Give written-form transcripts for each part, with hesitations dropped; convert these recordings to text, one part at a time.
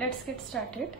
Let's get started.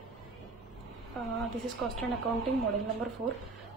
This is cost and accounting model number 4,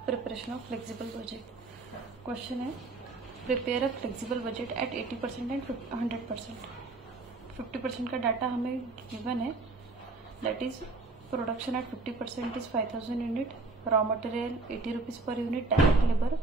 preparation of flexible budget. Question है, prepare a flexible budget at 80% and 100%. 50% का data हमें given है, that is production at 50% is 5000 unit, raw material 80 rupees per unit, direct labor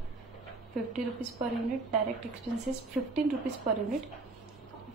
50 rupees per unit, direct expenses 15 rupees per unit.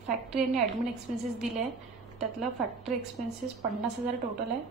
Factory आणि admin expenses दिले आहे, त्यातलं factory expenses 50,000 total आहे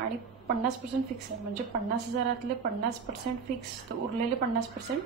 आणि 50% fix आहे. म्हणजे 50,000तले 50% फिक्स, तर उरलेले 50%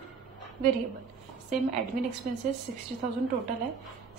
variable. Same admin expenses 60,000 total आहे,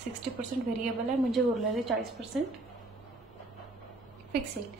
60% व्हेरिएबल आहे, म्हणजे उरलेले 40% फिक्स येईल.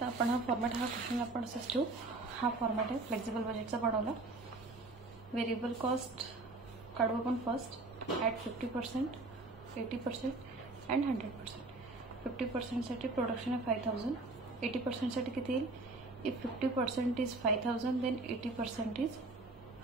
तर आपण हा फॉर्मॅट, हा क्वेश्चन आपण असंच ठेवू. हा फॉर्मॅट आहे फ्लेक्झिबल बजेटचा बनवला. व्हेरिएबल कॉस्ट काढू आपण फर्स्ट at 50%, 80% and 100%. 50% साठी प्रोडक्शन आहे 5000, 80% साठी किती येईल? If 50% is 5000 then 80% is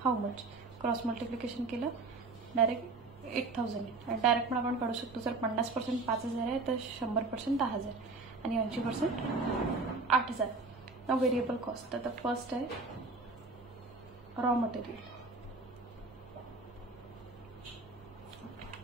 how much? Cross multiplication केलं डायरेक्ट 8000 आहे. आणि डायरेक्ट पण आपण काढू शकतो. जर 50% 5000 आहे तर 100% 10,000 आणि 80% 8,000. नाव व्हेरिएबल कॉस्ट. तर फर्स्ट आहे रॉ मटेरियल,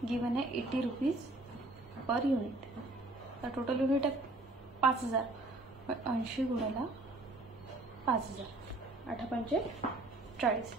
गिवन है 80 रुपीज़ पर यूनिट. तर टोटल यूनिट आहे 5000, 80 गुणिला 5000, 8 पंचे 40.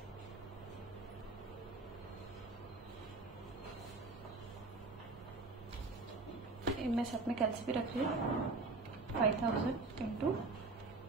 इनमें से अपने कैलसी भी रखिए. 5000 into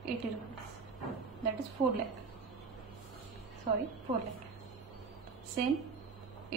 80 rupees, that is 4 lakh. Sorry 4 lakh. Same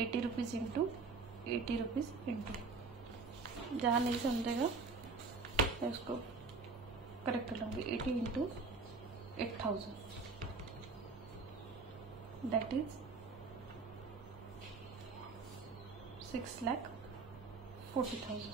80 rupees into 80 rupees into, जहाँ नहीं समझेगा मैं उसको करेक्ट कर लूँगी. 80 into 8000, that is 6,40,000.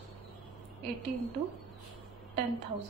80 into 10,000,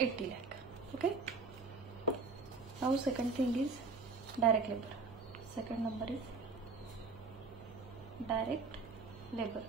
$80 lakh. Okay. Now second thing is direct labor. Second number is direct labor.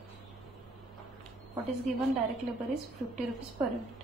What is given? Direct labor is 50 rupees per unit.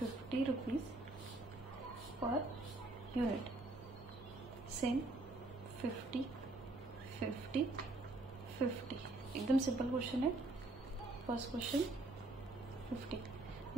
50 rupees per unit. Same 50, 50, 50. एकदम simple question है. First question 50.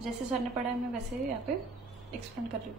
जैसे sir ने पढ़ा है मैं वैसे यहाँ पे एक्सप्लेन कर रही हूँ.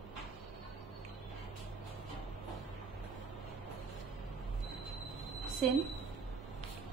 सेम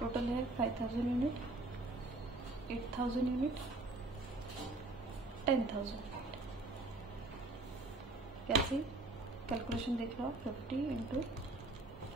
टोटल है 5000 यूनिट, 8000 यूनिट, 10,000 यूनिट. कैसे कैलकुलेशन देख लो. 50 into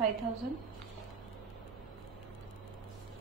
5000,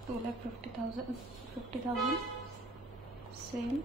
2,50,000. Same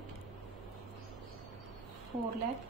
4 lakh.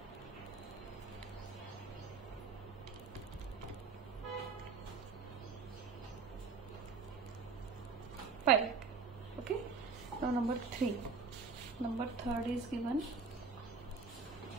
Okay. Now number 3. Number third is given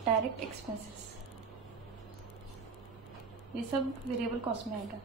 direct expenses. ये सब वेरिएबल कॉस्ट में आएगा.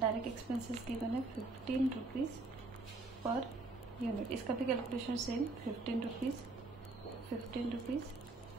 डायरेक्ट एक्सपेंसेस गिवन है 15 रुपीज़ पर यूनिट. इसका भी calculation same 15 rupees, 15 rupees,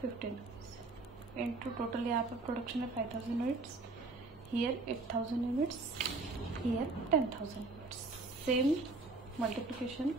15 rupees into total. यहाँ पर प्रोडक्शन है 5000 units, here 8000 units, here 10,000 units. Same multiplication.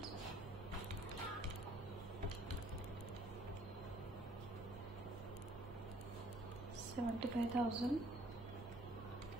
$75,000,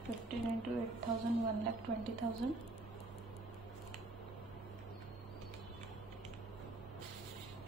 15 into 8,000, 1,20,000.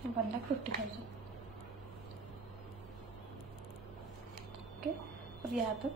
1,50,000. Okay. अब यहाँ तक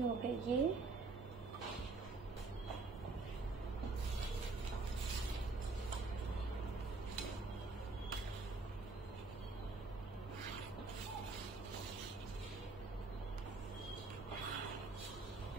हो गए. ये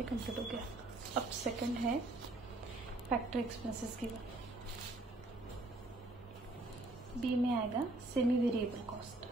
कंप्लीट हो गया. अब सेकंड है फैक्ट्री एक्सपेंसेस की. बी में आएगा semi variable cost.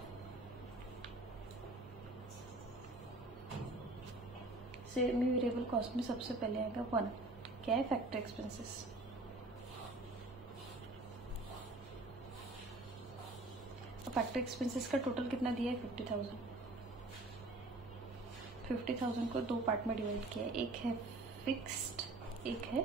Semi variable cost में सबसे पहले आएगा 1, क्या है, फैक्ट्री एक्सपेंसेस। फैक्ट्री एक्सपेंसेस का टोटल कितना दिया है, 50,000। 50,000 को 2 पार्ट में डिवाइड किया है, एक है फिक्स्ड, एक है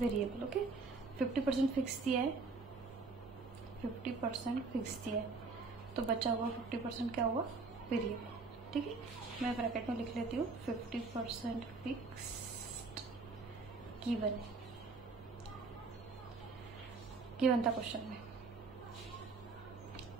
वेरिएबल। ओके, 50% फिक्स दिया है, 50% फिक्स दिया है, तो बचा हुआ 50% क्या हुआ, वेरिएबल। ठीक है, मैं ब्रैकेट में लिख लेती हूँ 50% फिक्स्ड गिवन है, गिवन था क्वेश्चन में।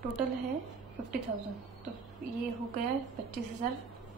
टोटल है 50,000, तो ये हो गया 25,000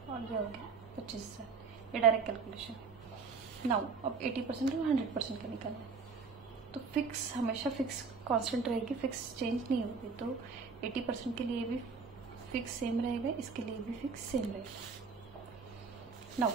और ये हो गया 25,000, ये डायरेक्ट कैलकुलेशन है। नाउ अब 80% और 100% का निकालना है, तो फिक्स हमेशा फिक्स कांस्टेंट रहेगी, फिक्स चेंज नहीं होगी, तो 80% के लिए भी फिक्स सेम रहेगा, इसके लिए भी फिक्स सेम रहेगा। नाउ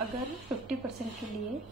अगर 50% के लिए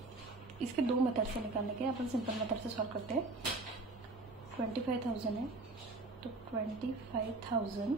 इसके 2 मेथड से निकालने के, अपन सिंपल मेथड से सॉल्व करते हैं। 25,000 है, तो 25,000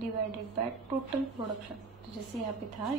डिवाइडेड बाय टोटल प्रोडक्शन, तो जैसे यहाँ पे था,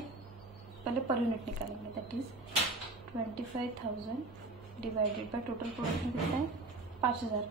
पहले पर यूनिट निकालेंगे, that is 25,000 divided by total production कितना है, 5,000,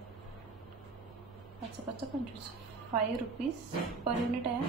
5 से 5 25, 5 रुपीज़ पर यूनिट आया,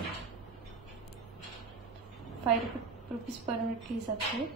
5 रुपीज़ पर यूनिट के हिसाब से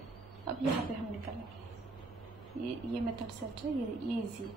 अब यहाँ पे हम निकालेंगे, ये मेथड से अच्छा, ये इजी है।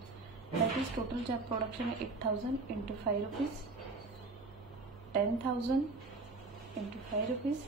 दैट इज टोटल जब प्रोडक्शन है 8,000 into 5 rupees, 10,000 into 5 rupees,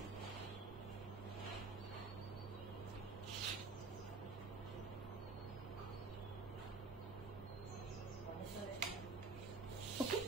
okay.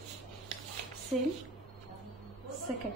Same second,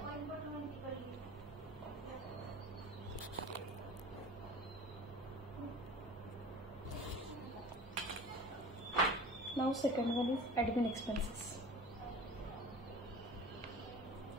now second one is admin expenses.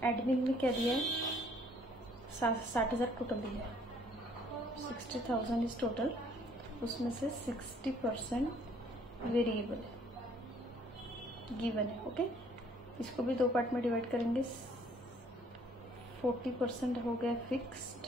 Admin में क्या दिया है, 60,000 टोटल दिया है, 60,000 इज टोटल, उसमें से 60% वेरिएबल गिवन है। ओके, इसको भी 2 पार्ट में डिवाइड करेंगे, 40% हो गया फिक्स्ड,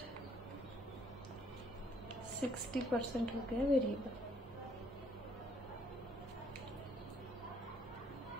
60% हो गया वेरिएबल।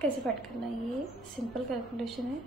कैसे फाइंड करना है, ये सिंपल कैलकुलेशन है।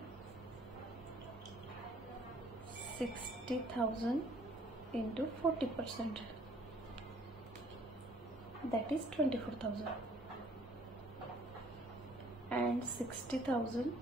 60,000 into 40%, that is 24,000, and 60,000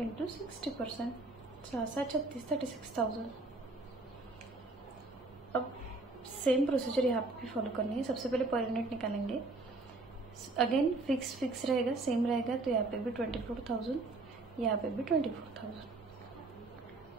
into 60%, 36,000। अब सेम प्रोसीजर यहाँ पे भी फॉलो करनी है। सबसे पहले पर यूनिट निकालेंगे, अगेन फिक्स रहेगा, सेम रहेगा, तो यहाँ पे भी 24,000, यहाँ पे भी 24,000।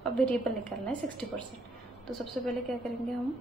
अब वेरिएबल निकालना है 60%, तो सबसे पहले क्या करेंगे हम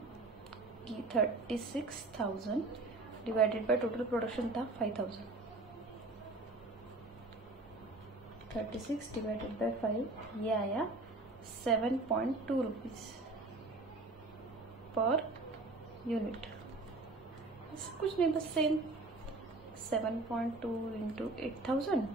कि 36,000 डिवाइडेड बाय टोटल प्रोडक्शन था 5,000, 36 डिवाइडेड बाय 5, ये आया 7.2 रुपीज़ पर यूनिट। कुछ नहीं, बस सेम 7.2 इंटू 8,000,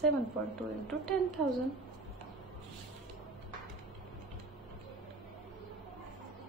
7.2 इंटू 10,000,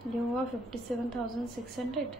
ये हुआ 57,600,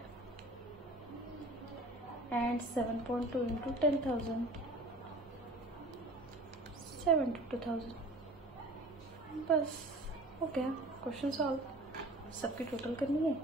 एंड 7.2 इंटू 10,000, 72,000। बस हो गया, क्वेश्चन सॉल्व। सबकी टोटल करनी है,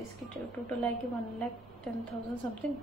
इसकी टोटल आएगी 1,10,000 समथिंग,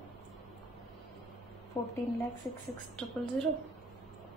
14,06,600,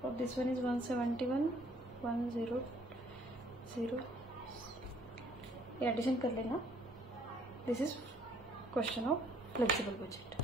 और दिस वन इज 171,100। ये एडिशन कर लेना। This is question of flexible budget.